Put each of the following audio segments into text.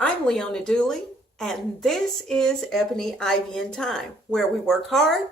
I'm Leona Dooley, and this is Ebony, Ivy, and Thyme, where we work hard,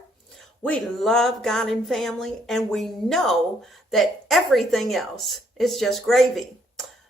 we love God and family, and we know that everything else is just gravy.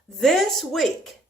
This week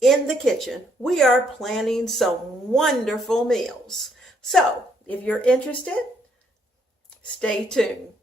in the kitchen, we are planning some wonderful meals. So, if you're interested, stay tuned.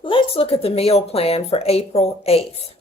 Let's look at the meal plan for April 8th.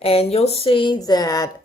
And you'll see that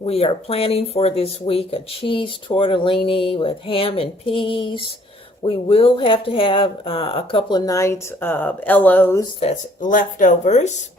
we are planning for this week a cheese tortellini with ham and peas. We will have to have a couple of nights of LOs, that's leftovers.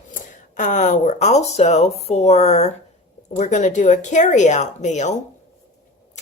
We're going to do a carry-out meal.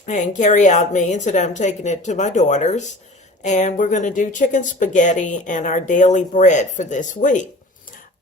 And carry-out means that I'm taking it to my daughter's. And we're going to do chicken spaghetti and our daily bread for this week.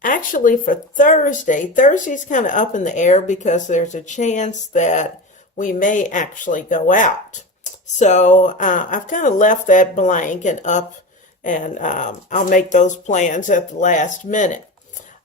Actually, for Thursday's kind of up in the air because there's a chance that we may actually go out. So I've kind of left that blank and up, and I'll make those plans at the last minute.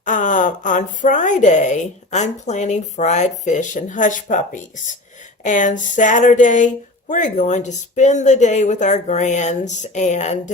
On Friday, I'm planning fried fish and Hushpuppies. And Saturday, we're going to spend the day with our grands, and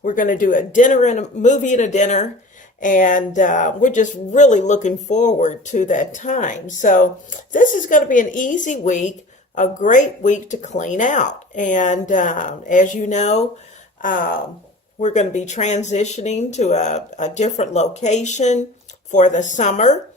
we're going to do a dinner and a movie and a dinner, and we're just really looking forward to that time. So this is going to be an easy week, a great week to clean out. And as you know, we're going to be transitioning to a different location for the summer,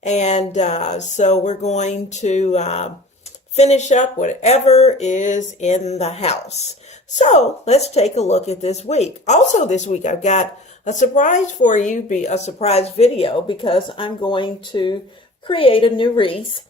and so we're going to finish up whatever is in the house. So let's take a look at this week. Also this week I've got a surprise for you, a surprise video, because I'm going to create a new wreath.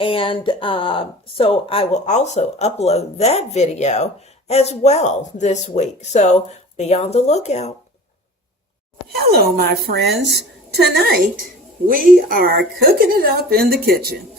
And so I will also upload that video as well this week. So be on the lookout. Hello, my friends. Tonight we are cooking it up in the kitchen.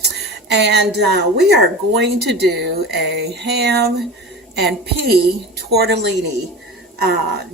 And we are going to do a ham and pea tortellini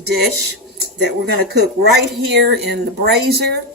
dish that we're going to cook right here in the brazier.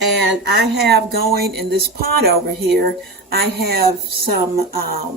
And I have going in this pot over here, I have some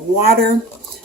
water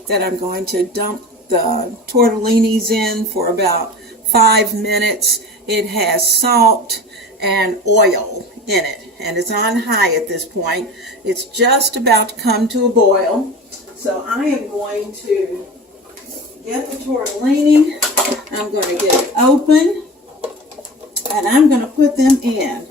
that I'm going to dump the tortellinis in for about 5 minutes. It has salt and oil in it, and it's on high at this point. It's just about to come to a boil. So I am going to get the tortellini, I'm going to get it open, and I'm going to put them in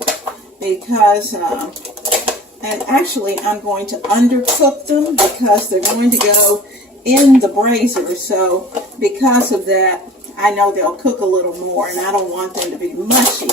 because, and actually I'm going to undercook them because they're going to go in the brazier. So because of that, I know they'll cook a little more, and I don't want them to be mushy.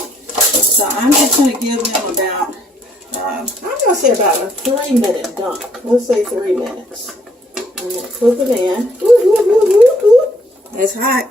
So I'm just going to give them about, I'm going to say about a 3-minute dunk. Let's say 3 minutes. I'm going to put them in. It's hot.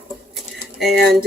And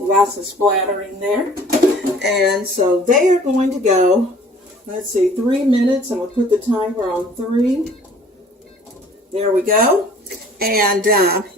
lots of splattering there. And so they are going to go, let's see, 3 minutes. I'm going to put the timer on 3. There we go. And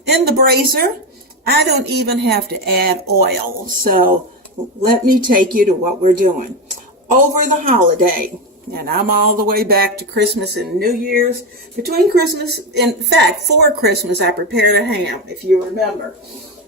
in the brazier, I don't even have to add oil. So let me take you to what we're doing. Over the holiday, and I'm all the way back to Christmas and New Year's. Between Christmas, in fact, for Christmas, I prepared a ham, if you remember.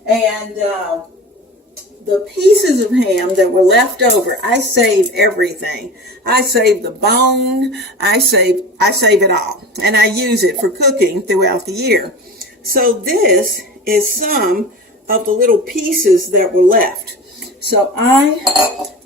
And the pieces of ham that were left over, I saved everything. I saved the bone. I save it all. And I use it for cooking throughout the year. So this is some of the little pieces that were left. So I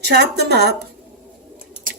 chop them up.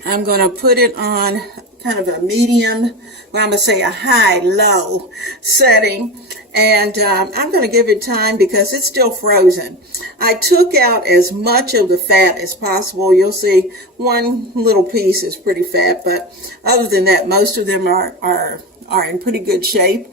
I'm going to put it on kind of a medium, well, I'm going to say a high-low setting. And I'm going to give it time because it's still frozen. I took out as much of the fat as possible. You'll see one little piece is pretty fat, but other than that, most of them are in pretty good shape.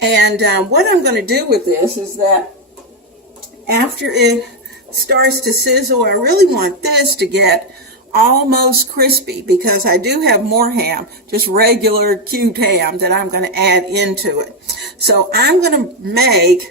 And what I'm going to do with this is that after it starts to sizzle, I really want this to get almost crispy because I do have more ham, just regular cubed ham that I'm going to add into it. So I'm going to make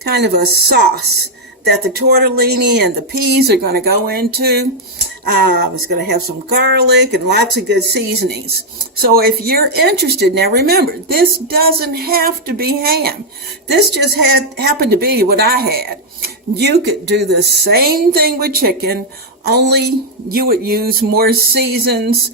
kind of a sauce that the tortellini and the peas are going to go into. It's going to have some garlic and lots of good seasonings. So if you're interested, now remember, this doesn't have to be ham. This just happened to be what I had. You could do the same thing with chicken, only you would use more seasonings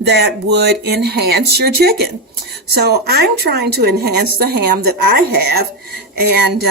that would enhance your chicken. So I'm trying to enhance the ham that I have, and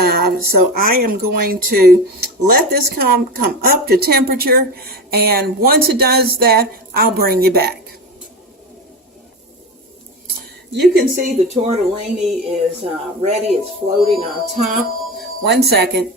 so I am going to let this come up to temperature, and once it does that, I'll bring you back. You can see the tortellini is ready. It's floating on top. 1 second.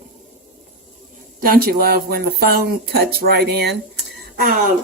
Don't you love when the phone cuts right in?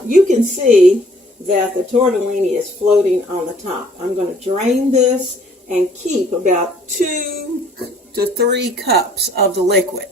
You can see that the tortellini is floating on the top. I'm going to drain this and keep about 2 to 3 cups of the liquid.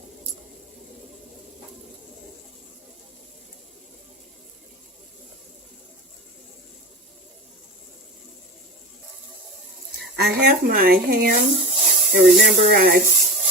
I have my ham, and remember I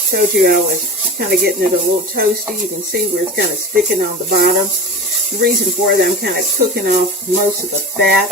told you I was kind of getting it a little toasty. You can see where it's kind of sticking on the bottom. The reason for that, I'm kind of cooking off most of the fat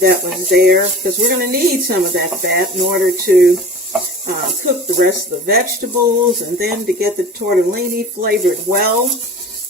that was there, because we're going to need some of that fat in order to cook the rest of the vegetables, and then to get the tortellini flavored well.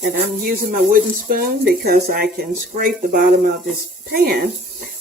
And I'm using my wooden spoon because I can scrape the bottom of this pan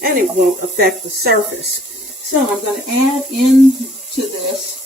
and it won't affect the surface. So I'm going to add into this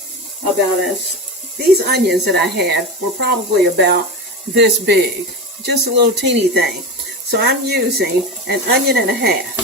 these onions that I had were probably about this big, just a little teeny thing. So I'm using an onion and a half.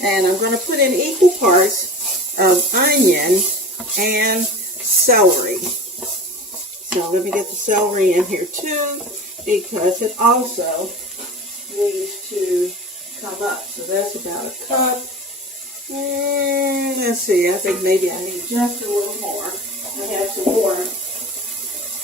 And I'm going to put in equal parts of onion and celery. So let me get the celery in here too, because it also needs to come up. So that's about a cup. Let's see, I think maybe I need just a little more. I have some more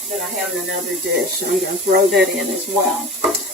that I have in another dish, so I'm going to throw that in as well.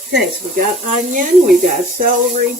Okay, so we got onion, we got celery,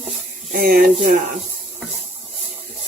and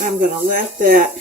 I'm going to let that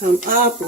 come up.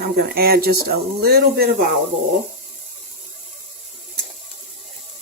I'm going to add just a little bit of olive oil,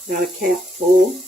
about a cap full.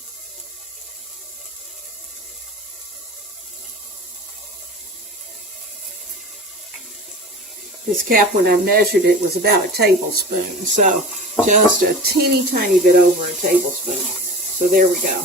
This cap, when I measured it, was about a tablespoon, so just a teeny tiny bit over a tablespoon. So there we go.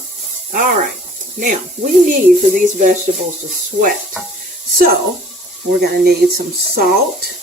All right, now we need for these vegetables to sweat, so we're going to need some salt.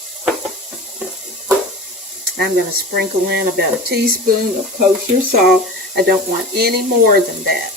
I'm going to sprinkle in about a teaspoon of kosher salt. I don't want any more than that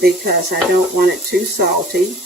because I don't want it too salty.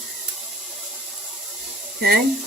Okay.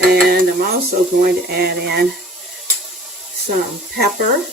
And I'm also going to add in some pepper.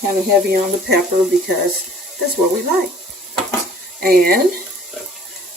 Kind of heavy on the pepper because that's what we like. And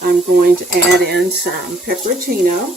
I'm going to add in some pepperoncino.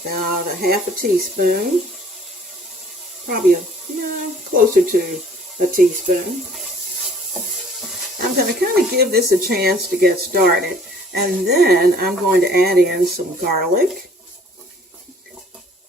About a half a teaspoon. Probably closer to a teaspoon. I'm going to kind of give this a chance to get started, and then I'm going to add in some garlic.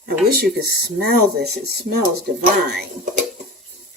I wish you could smell this. It smells divine.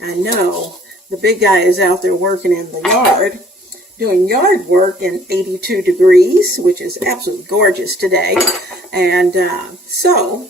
I know the big guy is out there working in the yard, doing yard work in 82 degrees, which is absolutely gorgeous today. And so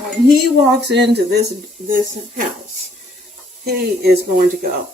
when he walks into this house, he is going to go,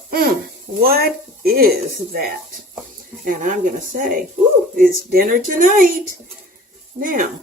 what is that? And I'm going to say, ooh, it's dinner tonight. Now,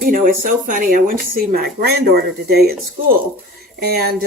you know, it's so funny. I went to see my granddaughter today at school, and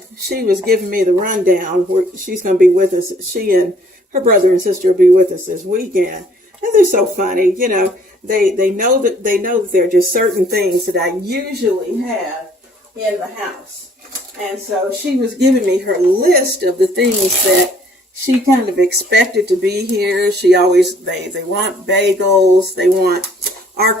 she was giving me the rundown where she's going to be with us. She and her brother and sister will be with us this weekend. And they're so funny, you know. They know that there are just certain things that I usually have in the house. And so she was giving me her list of the things that she kind of expected to be here. She always, they want bagels, they want our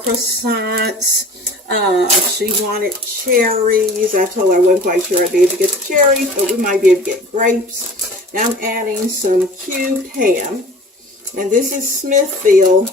croissants, she wanted cherries. I told her I wasn't quite sure I'd be able to get the cherries, but we might be able to get grapes. I'm adding some cubed ham. And this is Smithfield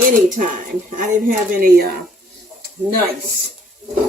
Anytime. I didn't have any nice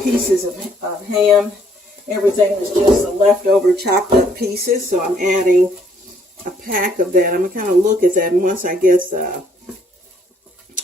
pieces of ham. Everything was just the leftover chopped up pieces. So I'm adding a pack of that. I'm going to kind of look at that. And once I get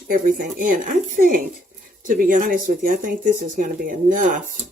everything in, I think, to be honest with you, I think this is going to be enough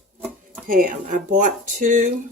ham. I bought 2,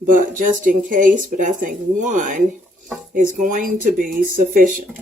but just in case, but I think 1 is going to be sufficient.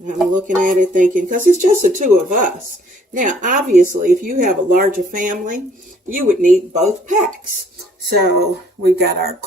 I'm looking at it thinking, because it's just the 2 of us. Now, obviously, if you have a larger family, you would need both packs. So we've got our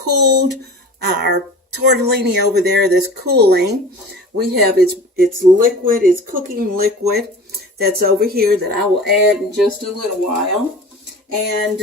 tortellini over there that's cooling. We have it's liquid, it's cooking liquid that's over here that I will add in just a little while. And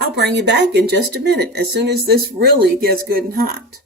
I'll bring you back in just a minute as soon as this really gets good and hot.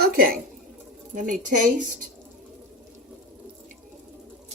Okay, let me taste,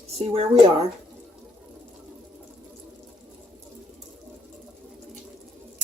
see where we are.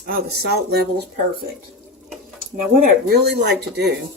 Oh, the salt level is perfect. Now, what I'd really like to do,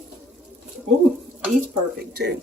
ooh, he's perfect too,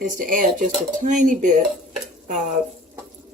is to add just a tiny bit of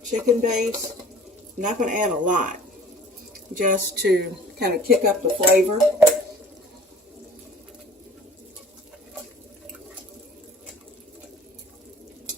chicken base. I'm not going to add a lot, just to kind of kick up the flavor.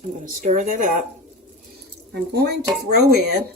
I'm going to stir that up. I'm going to throw in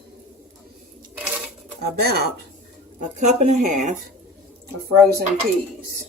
about 1.5 cups of frozen peas.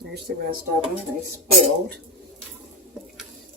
There's the rest of them. They spilled.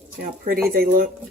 See how pretty they look?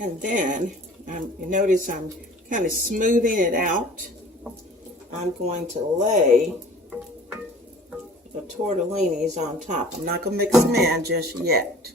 And then, you notice I'm kind of smoothing it out. I'm going to lay the tortellinis on top. I'm not going to mix them in just yet,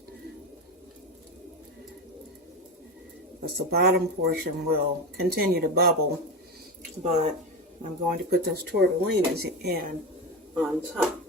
because the bottom portion will continue to bubble, but I'm going to put those tortellinis in on top.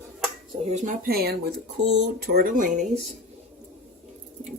So here's my pan with the cooled tortellinis.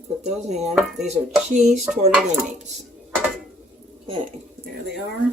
Put those in. These are cheese tortellinis. Okay, there they are.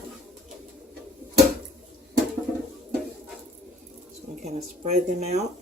So I'm kind of spread them out.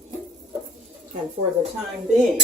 And for the time being,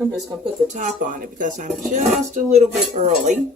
I'm just going to put the top on it because I'm just a little bit early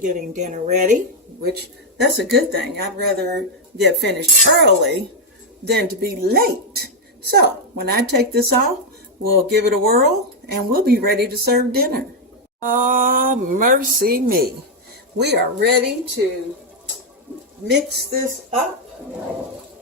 getting dinner ready, which that's a good thing. I'd rather get finished early than to be late. So when I take this off, we'll give it a whirl and we'll be ready to serve dinner. Oh, mercy me. We are ready to mix this up.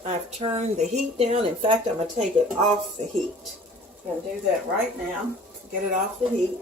I've turned the heat down. In fact, I'm going to take it off the heat. I'm going to do that right now. Get it off the heat,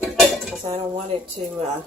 because I don't want it to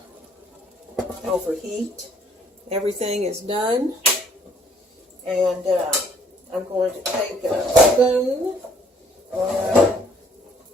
overheat. Everything is done. And I'm going to take a spoon, or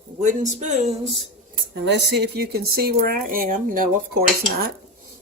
wooden spoons, and let's see if you can see where I am. No, of course not.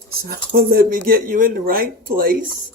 So let me get you in the right place.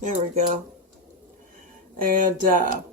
There we go. And there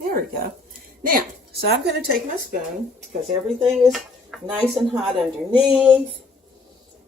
we go. Now, so I'm going to take my spoon, because everything is nice and hot underneath.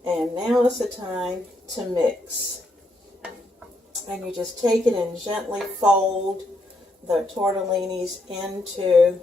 And now is the time to mix. And you just take it and gently fold the tortellinis into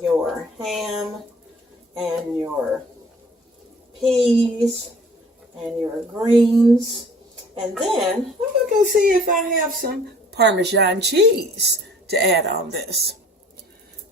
your ham and your peas and your greens. And then I'm going to go see if I have some Parmesan cheese to add on this.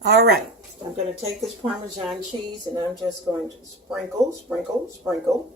All right, I'm going to take this Parmesan cheese and I'm just going to sprinkle, sprinkle, sprinkle.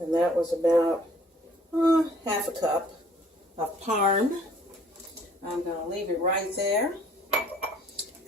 And that was about 1/2 cup of Parm. I'm going to leave it right there.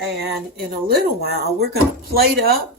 And in a little while, we're going to plate up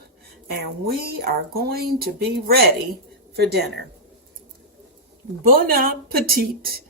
and we are going to be ready for dinner. Bon appetit.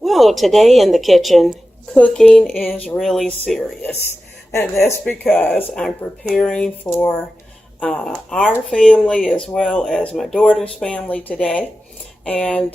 Well, today in the kitchen, cooking is really serious. And that's because I'm preparing for our family as well as my daughter's family today. And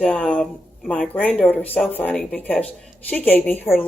my granddaughter's so funny because she gave me her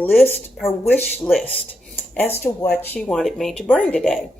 wish list as to what she wanted me to bring today.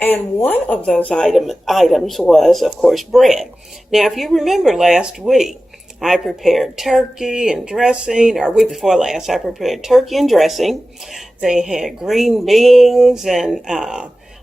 And one of those items was, of course, bread. Now, if you remember last week, I prepared turkey and dressing, or week before last, I prepared turkey and dressing. They had green beans, and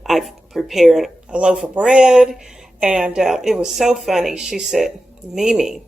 I prepared a loaf of bread, and it was so funny. She said, Mimi,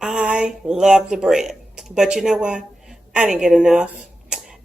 I love the bread, but you know what? I didn't get enough,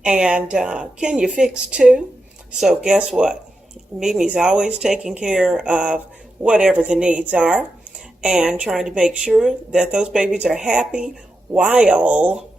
and can you fix two? So guess what? Mimi's always taking care of whatever the needs are, and trying to make sure that those babies are happy while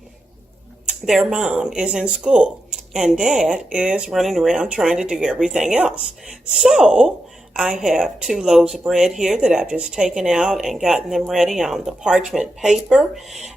their mom is in school and dad is running around trying to do everything else. So I have 2 loaves of bread here that I've just taken out and gotten them ready on the parchment paper,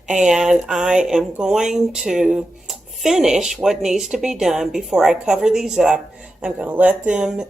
and I am going to finish what needs to be done before I cover these up. I'm going to let them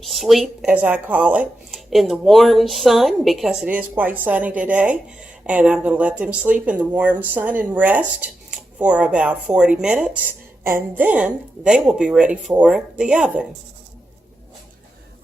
sleep, as I call it, in the warm sun because it is quite sunny today. And I'm going to let them sleep in the warm sun and rest for about 40 minutes. And then they will be ready for the oven.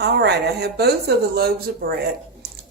All right, I have both of the loaves of bread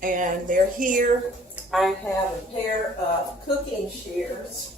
and they're here. I have a pair of cooking shears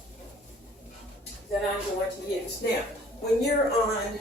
that I'm going to use. Now, when you're on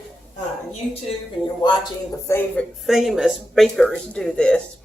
YouTube and you're watching the famous bakers do this,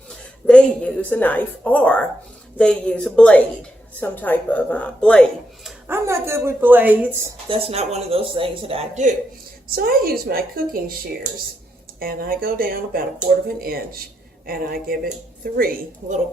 they use a knife or they use a blade, some type of blade. I'm not good with blades. That's not one of those things that I do. So I use my cooking shears and I go down about 1/4 inch and I give it 3 little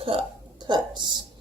cuts.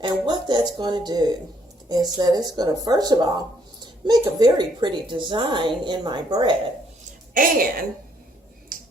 And what that's going to do is that it's going to, first of all, make a very pretty design in my bread, and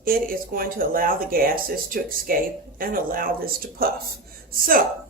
it is going to allow the gases to escape and allow this to puff. So,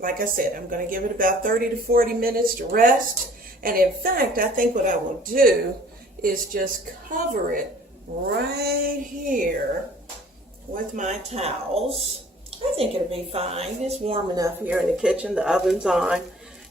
like I said, I'm going to give it about 30 to 40 minutes to rest, and in fact, I think what I will do is just cover it right here with my towels. I think it'll be fine. It's warm enough here in the kitchen. The oven's on,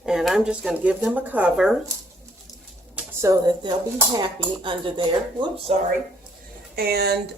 and I'm just going to give them a cover so that they'll be happy under there. Whoops, sorry. And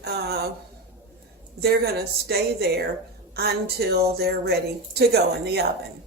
they're going to stay there until they're ready to go in the oven.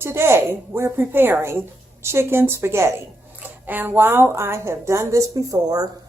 Today, we're preparing chicken spaghetti. And while I have done this before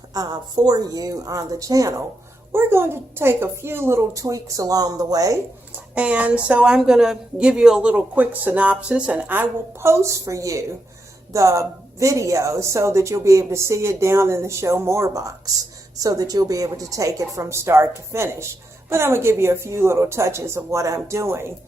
for you on the channel, we're going to take a few little tweaks along the way. And so I'm going to give you a little quick synopsis, and I will post for you the video so that you'll be able to see it down in the show more box so that you'll be able to take it from start to finish. But I'm going to give you a few little touches of what I'm doing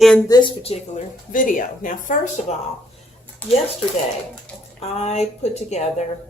in this particular video. Now, first of all, yesterday I put together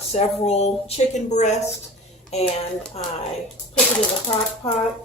several chicken breasts and I put them in the crock pot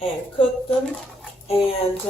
and cooked them. And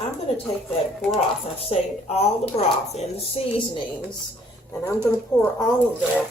I'm going to take that broth. I've saved all the broth and the seasonings, and I'm going to pour all of that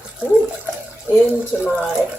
into my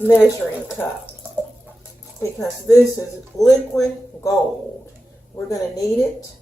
measuring cup because this is liquid gold. We're going to need it,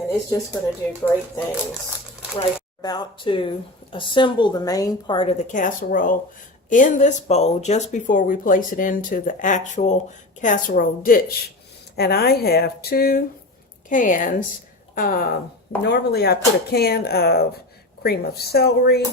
and it's just going to do great things. Right, about to assemble the main part of the casserole in this bowl just before we place it into the actual casserole dish. And I have 2 cans. Normally I put a can of cream of celery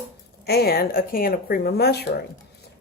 and a can of cream of mushroom.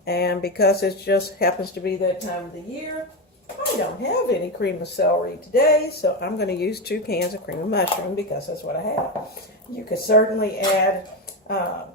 And because it just happens to be that time of the year, I don't have any cream of celery today, so I'm going to use 2 cans of cream of mushroom because that's what I have. You could certainly add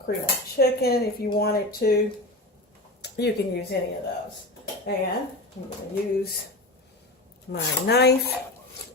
cream of chicken if you wanted to. You can use any of those. And I'm going to use my knife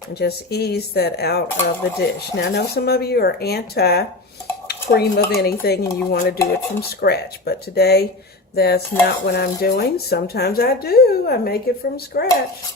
and just ease that out of the dish. Now, I know some of you are anti-cream of anything and you want to do it from scratch, but today that's not what I'm doing. Sometimes I do. I make it from scratch,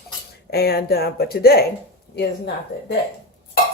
and but today is not that day.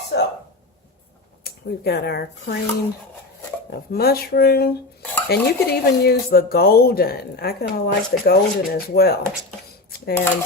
So we've got our cream of mushroom, and you could even use the golden. I kind of like the golden as well. And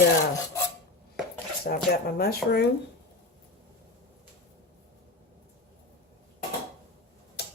so I've got my mushroom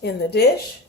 in the dish.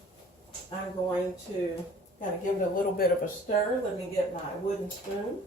I'm going to kind of give it a little bit of a stir. Let me get my wooden spoon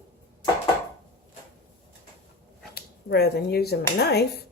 rather than using my knife.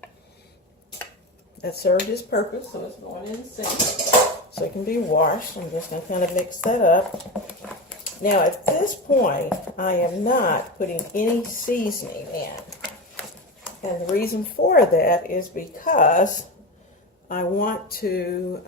That served its purpose, so it's going in the sink so it can be washed. I'm just going to kind of mix that up. Now, at this point, I am not putting any seasoning in. And the reason for that is because I want to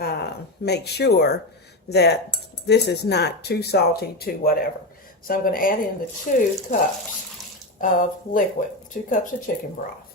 make sure that this is not too salty, too whatever. So I'm going to add in the 2 cups of liquid, 2 cups of chicken broth.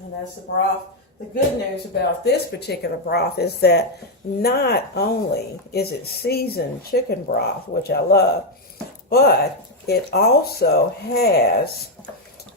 And that's the broth. The good news about this particular broth is that not only is it seasoned chicken broth, which I love, but it also has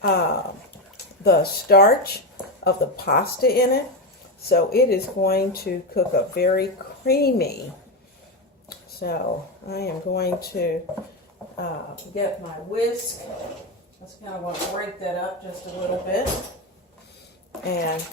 the starch of the pasta in it. So it is going to cook up very creamy. So I am going to get my whisk. I just kind of want to break that up just a little bit. And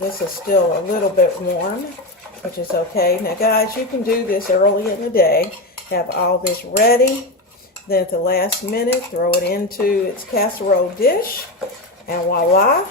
this is still a little bit warm, which is okay. Now, guys, you can do this early in the day. Have all this ready. Then at the last minute, throw it into its casserole dish. And voila,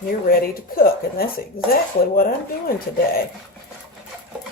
you're ready to cook. And that's exactly what I'm doing today.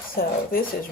So this is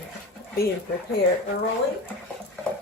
being prepared early.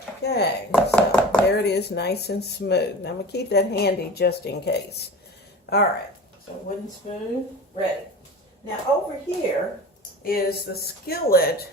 Okay, so there it is, nice and smooth. Now I'm going to keep that handy just in case. All right, so wooden spoon, ready. Now over here is the skillet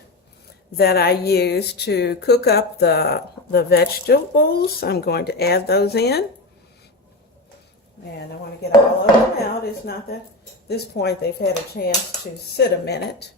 that I use to cook up the vegetables. I'm going to add those in. And I want to get all of them out. It's not that at this point they've had a chance to sit a minute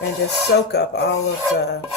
and just soak up all of the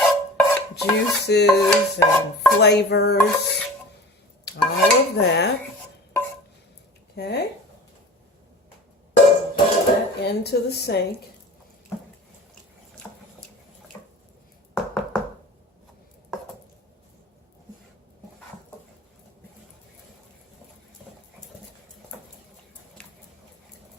juices and flavors, all of that. Okay. Put that into the sink.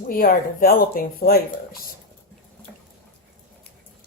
We are developing flavors.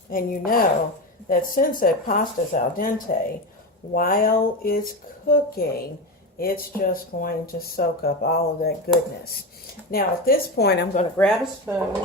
And you know that since that pasta is al dente, while it's cooking, it's just going to soak up all of that goodness. Now at this point, I'm going to grab a spoon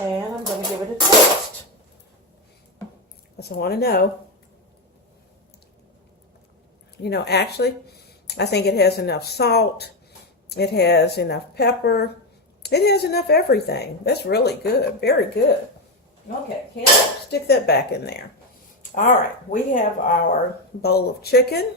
and I'm going to give it a taste. Because I want to know, you know, actually, I think it has enough salt. It has enough pepper. It has enough everything. That's really good. Very good. Okay, can't stick that back in there. All right, we have our bowl of chicken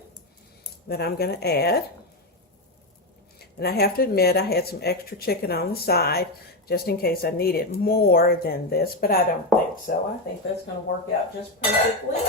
that I'm going to add. And I have to admit, I had some extra chicken on the side just in case I needed more than this, but I don't think so. I think that's going to work out just perfectly.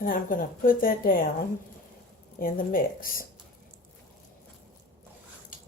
And I'm going to put that down in the mix.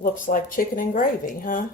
Looks like chicken and gravy, huh?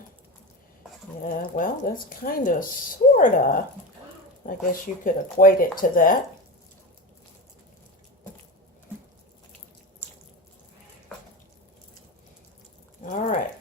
Yeah, well, that's kind of, sort of. I guess you could equate it to that. All right.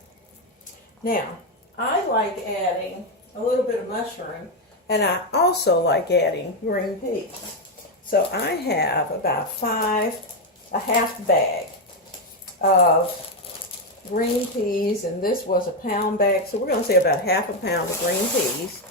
Now, I like adding a little bit of mushroom, and I also like adding green peas. So I have about a half bag of green peas, and this was a pound bag, so we're going to say about half a pound of green peas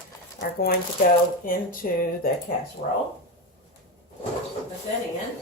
are going to go into the casserole. Put that in,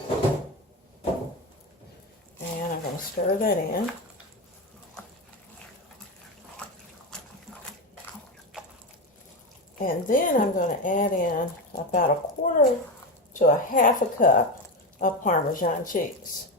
and I'm going to stir that in. And then I'm going to add in about a quarter to a half a cup of Parmesan cheese.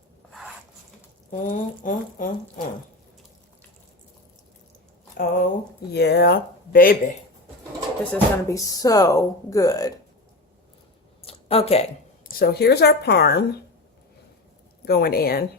Oh, yeah, baby. This is going to be so good. Okay, so here's our parm going in.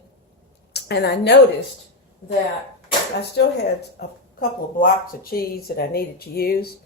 And I noticed that I still had a couple of blocks of cheese that I needed to use.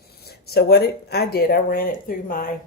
So what I did, I ran it through my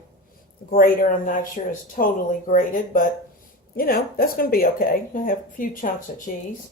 grater. I'm not sure it's totally grated, but you know, that's going to be okay. I have a few chunks of cheese.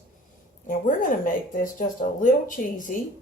And we're going to make this just a little cheesy.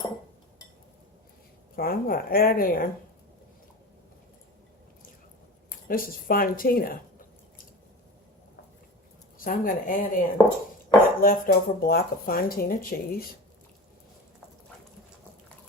So I'm going to add in, this is Fontina. So I'm going to add in that leftover block of Fontina cheese.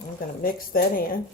I'm going to mix that in.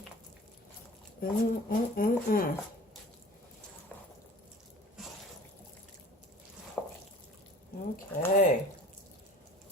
Okay.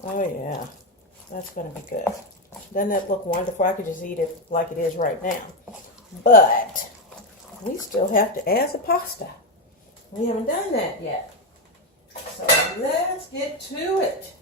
Oh yeah, that's going to be good. Doesn't that look wonderful? I could just eat it like it is right now. But we still have to add the pasta. We haven't done that yet. So let's get to it.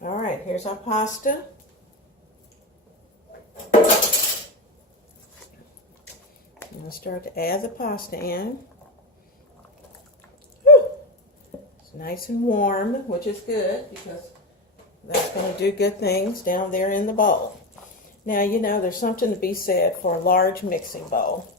All right, here's our pasta. I'm going to start to add the pasta in. Whew. It's nice and warm, which is good because that's going to do good things down there in the bowl. Now, you know, there's something to be said for a large mixing bowl.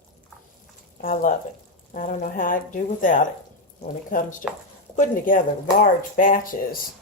I love it. I don't know how I'd do without it when it comes to putting together large batches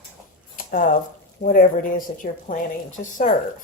of whatever it is that you're planning to serve.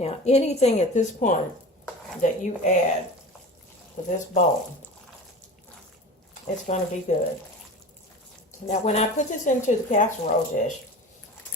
Now, anything at this point that you add to this bowl, it's going to be good. Now, when I put this into the casserole dish,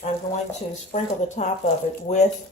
I'm going to sprinkle the top of it with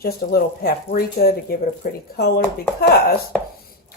just a little paprika to give it a pretty color because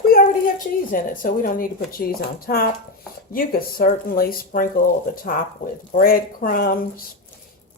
we already have cheese in it, so we don't need to put cheese on top. You could certainly sprinkle the top with breadcrumbs,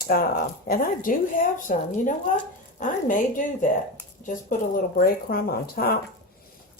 and I do have some. You know what? I may do that. Just put a little breadcrumb on top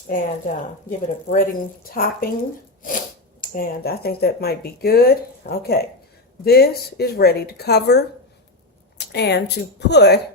and give it a breading topping. And I think that might be good. Okay, this is ready to cover and to put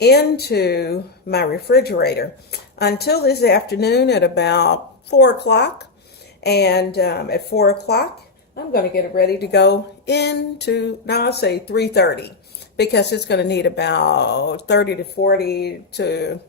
into my refrigerator until this afternoon at about 4 o'clock. And at 4 o'clock, I'm going to get it ready to go into, now I'll say 3:30. Because it's going to need about 30 to 40 to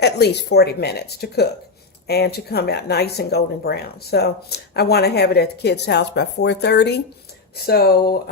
at least 40 minutes to cook and to come out nice and golden brown. So I want to have it at the kids' house by 4:30. So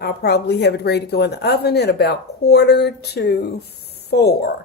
I'll probably have it ready to go in the oven at about 3:45.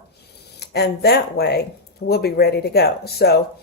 And that way we'll be ready to go. So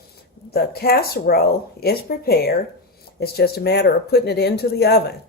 the casserole is prepared. It's just a matter of putting it into the oven.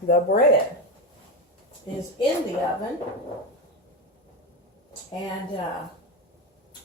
The bread is in the oven, and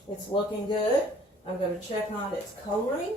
it's looking good. I'm going to check on its coloring.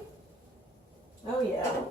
Oh yeah,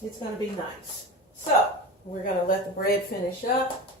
it's going to be nice. So we're going to let the bread finish up.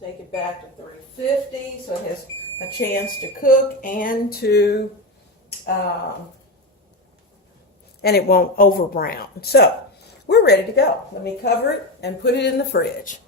Take it back to 350 so it has a chance to cook and to and it won't over brown. So we're ready to go. Let me cover it and put it in the fridge.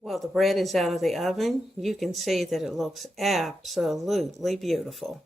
Well, the bread is out of the oven. You can see that it looks absolutely beautiful.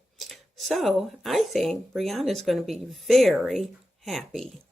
So I think Brianna's going to be very happy.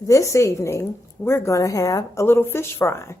This evening, we're going to have a little fish fry.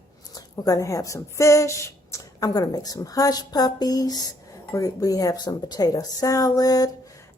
We're going to have some fish. I'm going to make some hush puppies. We have some potato salad,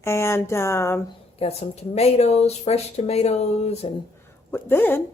and got some tomatoes, fresh tomatoes, and then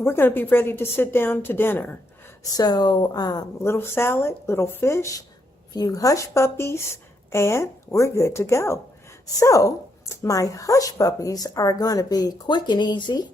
we're going to be ready to sit down to dinner. So little salad, little fish, few hush puppies, and we're good to go. So my hush puppies are going to be quick and easy,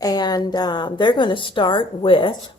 and they're going to start with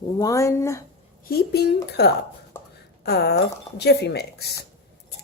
1 heaping cup of Jiffy mix.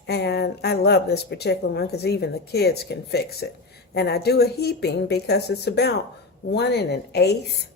And I love this particular one because even the kids can fix it. And I do a heaping because it's about 1 1/8.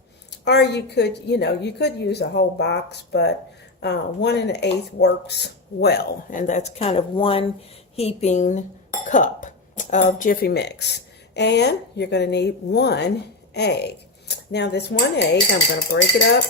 Or you could, you could use a whole box, but 1 1/8 works well. And that's kind of 1 heaping cup of Jiffy mix. And you're going to need 1 egg. Now this 1 egg, I'm going to break it up.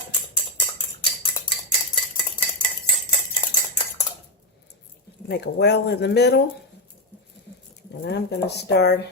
Make a well in the middle. And I'm going to start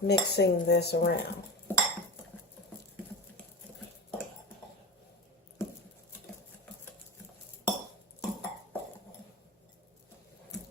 mixing this around.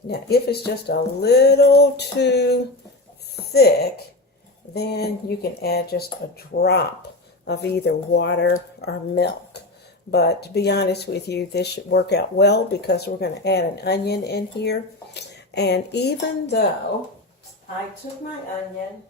Now, if it's just a little too thick, then you can add just a drop of either water or milk. But to be honest with you, this should work out well because we're going to add an onion in here. And even though I took my onion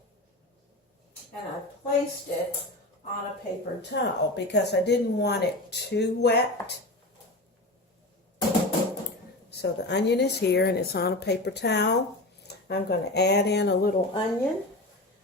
and I placed it on a paper towel because I didn't want it too wet. So the onion is here and it's on a paper towel. I'm going to add in a little onion.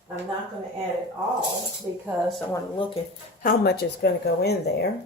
I'm not going to add it all because I want to look at how much is going to go in there.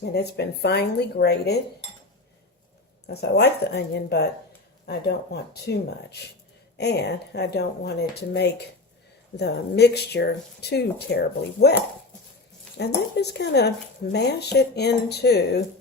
And it's been finely grated because I like the onion, but I don't want too much. And I don't want it to make the mixture too terribly wet. And then just kind of mash it into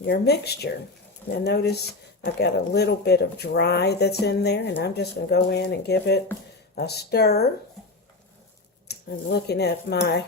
your mixture. Now notice I've got a little bit of dry that's in there, and I'm just going to go in and give it a stir. I'm looking at my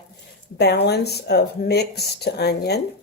balance of mixed onion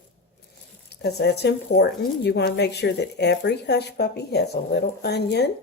because that's important. You want to make sure that every hush puppy has a little onion.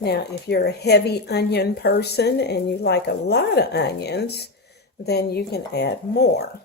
Now, if you're a heavy onion person and you like a lot of onions, then you can add more.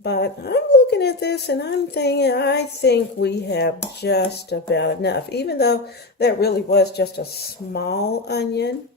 But I'm looking at this and I'm thinking, I think we have just about enough. Even though that really was just a small onion.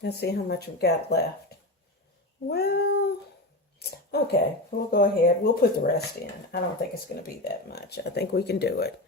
Let's see how much we've got left. Well, okay, we'll go ahead. We'll put the rest in. I don't think it's going to be that much. I think we can do it.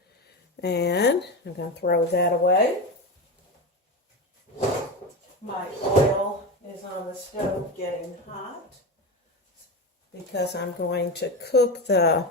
And I'm going to throw that away. My oil is on the stove getting hot because I'm going to cook the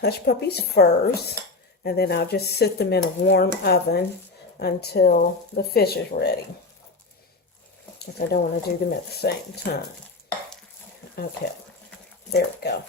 hush puppies first, and then I'll just sit them in a warm oven until the fish is ready. Because I don't want to do them at the same time. Okay, there we go.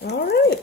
All right.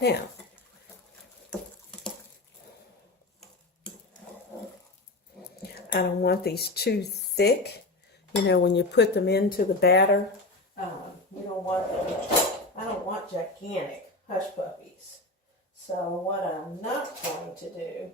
Now, I don't want these too thick. You know, when you put them into the batter, you don't want them. I don't want gigantic hush puppies. So what I'm not going to do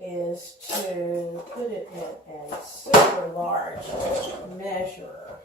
is to put it in a super large measurer.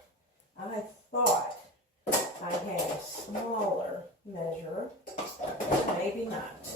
I thought I had a smaller measure, maybe not.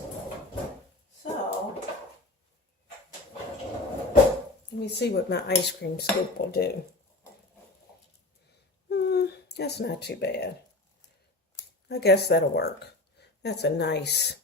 So, let me see what my ice cream scoop will do. That's not too bad. I guess that'll work. That's a nice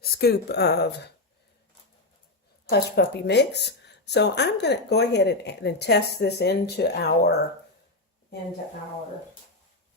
scoop of hush puppy mix. So I'm going to go ahead and test this into our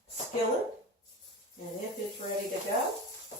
skillet, and if it's ready to go,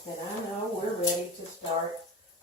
then I know we're ready to start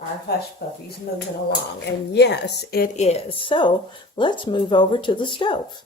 our hush puppies moving along. And yes, it is. So let's move over to the stove.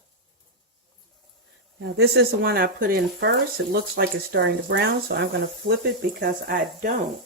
Now this is the one I put in first. It looks like it's starting to brown, so I'm going to flip it because I don't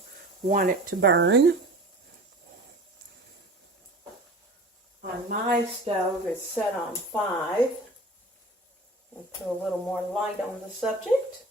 want it to burn. On my stove, it's set on 5. I'll put a little more light on the subject.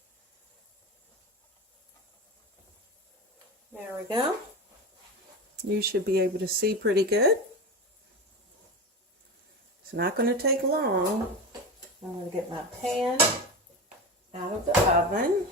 There we go. You should be able to see pretty good. It's not going to take long. I'm going to get my pan out of the oven.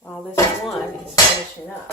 While this one is finishing up.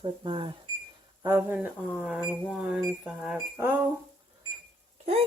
Put my oven on 150. Okay.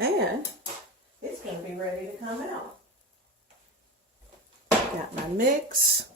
And it's going to be ready to come out. Got my mix.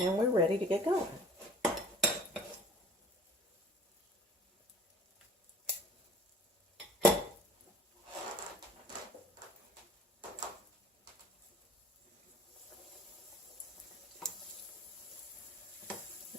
And we're ready to get going.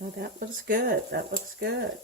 Oh, that looks good. That looks good.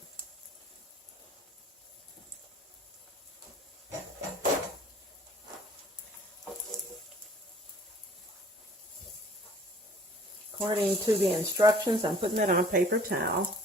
According to the instructions, I'm putting it on paper towel,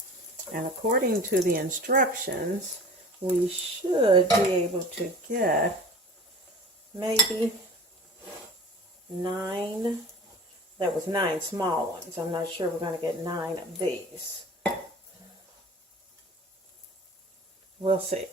and according to the instructions, we should be able to get maybe 9. That was 9 small ones. I'm not sure we're going to get 9 of these. We'll see.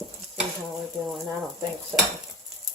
Let's see how we're doing. I don't think so.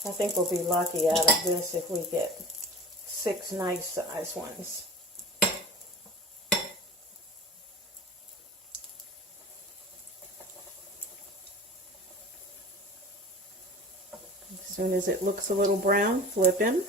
I think we'll be lucky out of this if we get 6 nice size ones. As soon as it looks a little brown, flip him.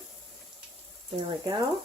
There we go.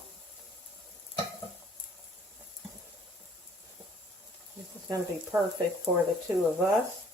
This is going to be perfect for the 2 of us.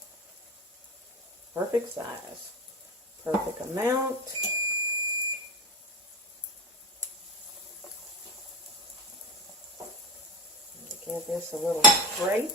Perfect size. Perfect amount. Give this a little scrape.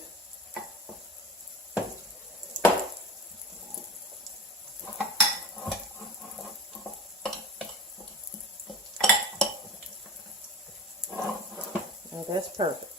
Now that's perfect.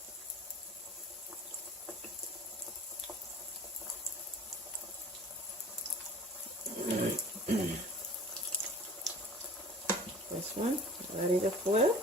This one, ready to flip.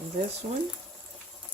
And this one,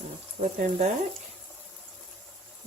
I'll flip him back.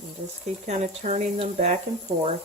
And just keep kind of turning them back and forth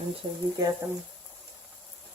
until you get them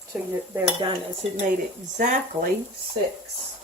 to their doneness. It made exactly 6.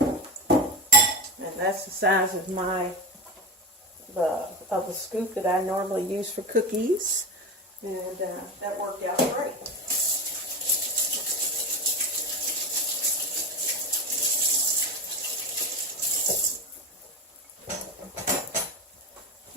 And that's the size of the scoop that I normally use for cookies. And that worked out great.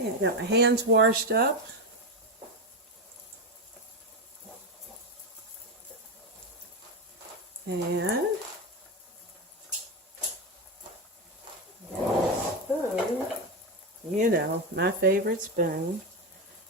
Okay, I got my hands washed up. And spoon, you know, my favorite spoon.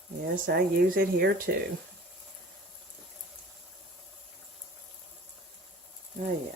Yes, I use it here too. Oh yeah.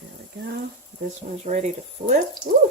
There we go. This one's ready to flip. Woo!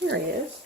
Here he is.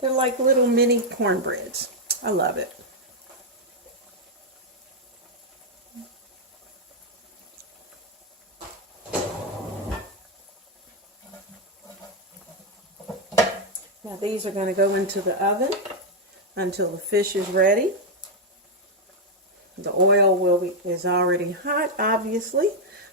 They're like little mini cornbreads. I love it. Now these are going to go into the oven until the fish is ready. The oil is already hot, obviously,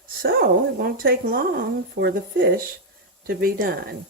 so it won't take long for the fish to be done.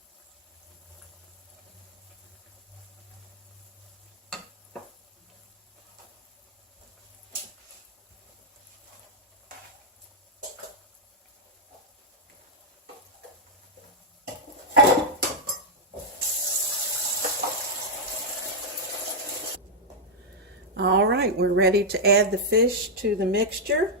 All right, we're ready to add the fish to the mixture,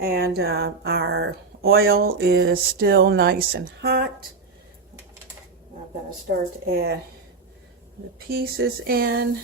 and our oil is still nice and hot. I'm going to start to add the pieces in.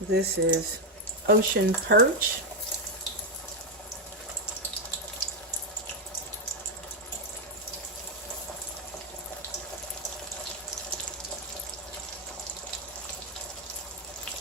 This is ocean perch.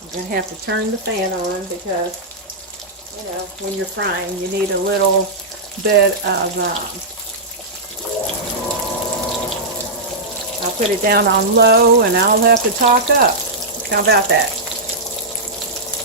You're going to have to turn the fan on because, you know, when you're frying, you need a little bit of, I'll put it down on low and I'll have to talk up. How about that?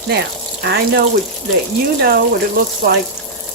Now, I know that you know what it looks like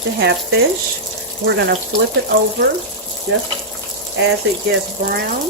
to have fish. We're going to flip it over just as it gets brown.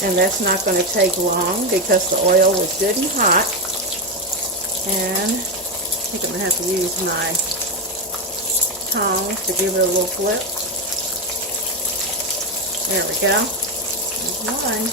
And that's not going to take long because the oil was good and hot. And I think I'm going to have to use my tongs to give it a little flip. There we go. There's one.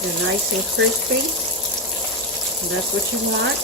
They're nice and crispy. And that's what you want.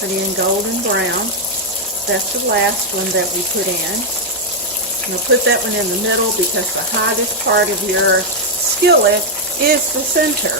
Pretty and golden brown. That's the last one that we put in. I'm going to put that one in the middle because the hottest part of your skillet is the center.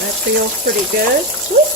That feels pretty good.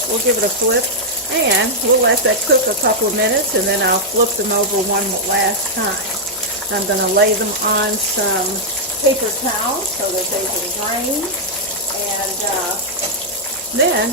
We'll give it a flip and we'll let that cook a couple of minutes and then I'll flip them over one last time. I'm going to lay them on some paper towels so that they can drain, and then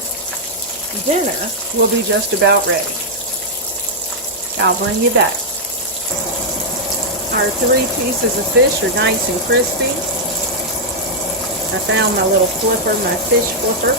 dinner will be just about ready. I'll bring you back. Our 3 pieces of fish are nice and crispy. I found my little flipper, my fish flipper,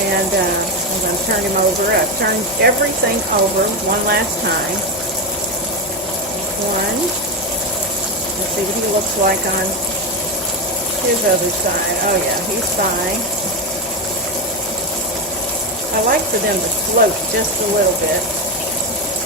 and I'm going to turn him over. I've turned everything over one last time. One. Let's see what he looks like on his other side. Oh yeah, he's fine. I like for them to float just a little bit.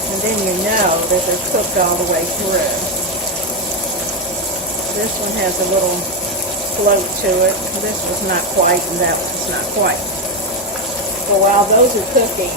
And then you know that they're cooked all the way through. This one has a little float to it. This was not quite, and that one's not quite. So while those are cooking,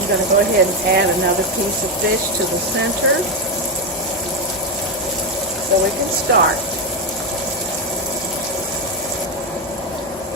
I'm going to go ahead and add another piece of fish to the center so we can start.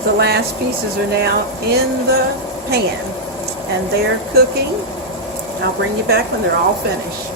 The last pieces are now in the pan, and they're cooking. I'll bring you back when they're all finished.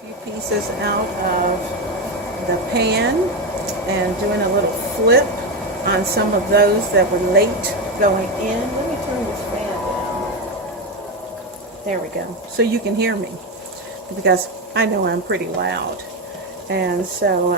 A few pieces out of the pan and doing a little flip on some of those that were late going in. Let me turn this fan down. There we go. So you can hear me because I know I'm pretty loud. And so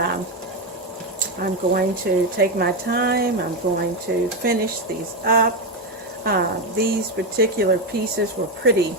I'm going to take my time. I'm going to finish these up. These particular pieces were pretty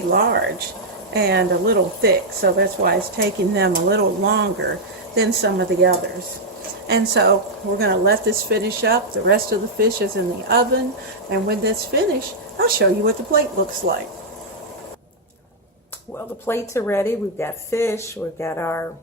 large and a little thick, so that's why it's taking them a little longer than some of the others. And so we're going to let this finish up. The rest of the fish is in the oven, and when that's finished, I'll show you what the plate looks like. Well, the plates are ready. We've got fish, we've got our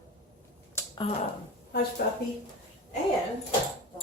hush puppy, and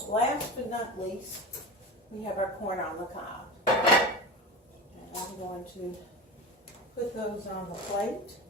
last but not least, we have our corn on the cob. And I'm going to put those on the plate.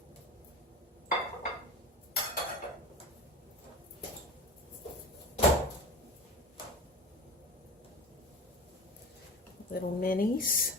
Little minis.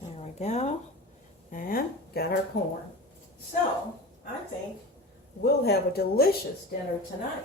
There we go. And got our corn. So, I think we'll have a delicious dinner tonight.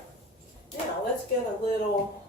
Now, let's get a little,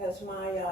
as my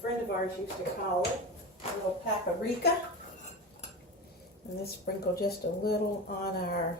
friend of ours used to call it, a little paprika. And let's sprinkle just a little on our,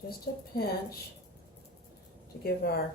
just a pinch to give our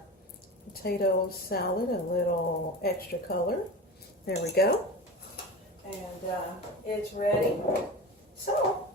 potato salad a little extra color. There we go. And it's ready. So,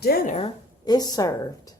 dinner is served.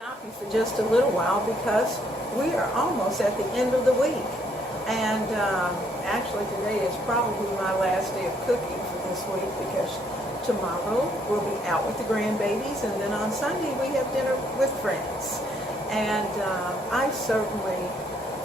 Stop you for just a little while because we are almost at the end of the week. And actually today is probably my last day of cooking for this week because tomorrow we'll be out with the grandbabies, and then on Sunday we have dinner with friends. And I certainly,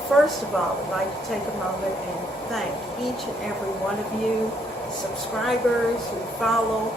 first of all, would like to take a moment and thank each and every one of you subscribers who follow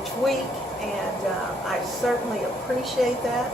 each week, and I certainly appreciate that.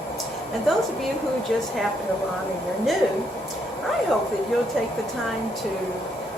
And those of you who just happened along and you're new, I hope that you'll take the time to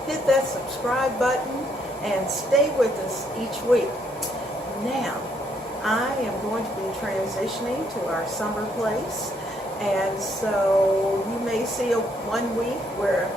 hit that subscribe button and stay with us each week. Now, I am going to be transitioning to our summer place, and so you may see one week where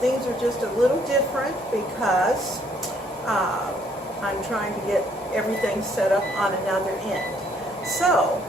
things are just a little different because I'm trying to get everything set up on another end. So,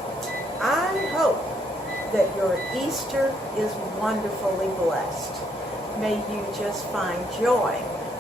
I hope that your Easter is wonderfully blessed. May you just find joy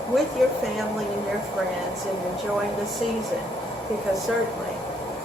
with your family and your friends and enjoying the season, because certainly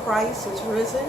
Christ is risen.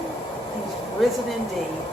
He's risen indeed.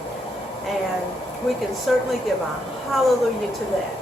And we can certainly give a hallelujah to that.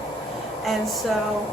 And so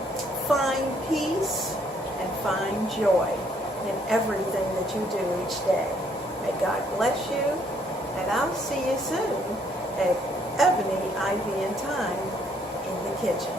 find peace and find joy in everything that you do each day. May God bless you, and I'll see you soon at Ebony, Ivy, and Thyme in the kitchen.